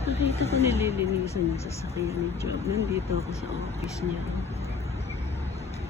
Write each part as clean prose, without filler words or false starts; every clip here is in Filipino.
Nakita ko nililinisan yung sasakyan ni Job. Nandito ako sa office niya.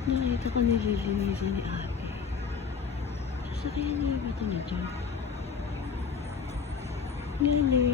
Nakita ko nililinisan ni Ate. Sasakyan niya ba ito ni Job? Ngali.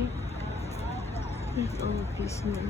Sa office na.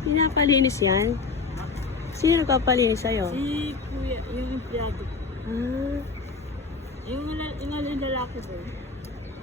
Pinapalinis yan? Sino nagpapalinis sa'yo? Si Kuya, yung empleyado. Ah, Yung lalaki ko.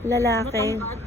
lalaki. Matangkad.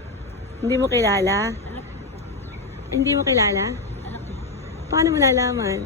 Hindi mo kilala? Anak ko. Hindi mo kilala? Anak ko. Paano mo nalaman?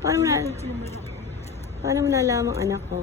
Paano mo nalaman? Sinumula. Paano mo nalaman anak ko?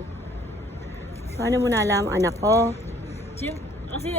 Paano mo nalaman anak ko? Siya, kasi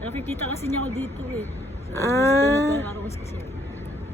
nakikita kasi niya ako dito eh. Ah, Nagkakaroon kasi.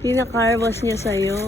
pinakarwas niya sa'yo.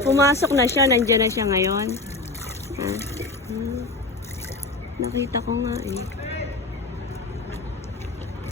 Pumasok na siya, nandiyan na siya ngayon. Ha? Nakita ko nga eh.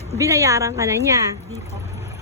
Binayaran ka na niya. Dito.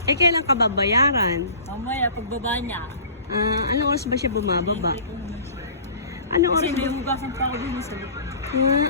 Eh, kailan ka babayaran? Mamaya, pagbaba niya. Ah, anong oras ba siya bumababa? hintay ko muna siya. Anong Kasi oras may ba? hugasan pa ako din sa likod.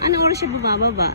Anong oras siya bumababa?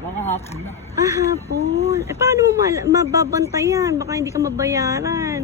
Baka hapon na. Ah, hapon. Eh, paano mo mababantayan? Baka hindi ka mabayaran.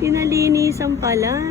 Pinalinisan pala.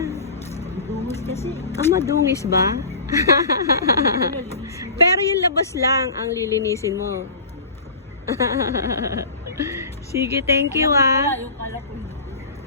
Dumos kasi. Ah, madungis ba? Nalilinis. Pero yung labas lang ang lilinisin mo. Sige, thank you Wala, ah. yung kala ko hindi.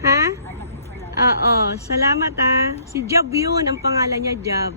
Ha? Anak ko pala. Oo, salamat ah. Si Job yun, ang pangalan niya Job.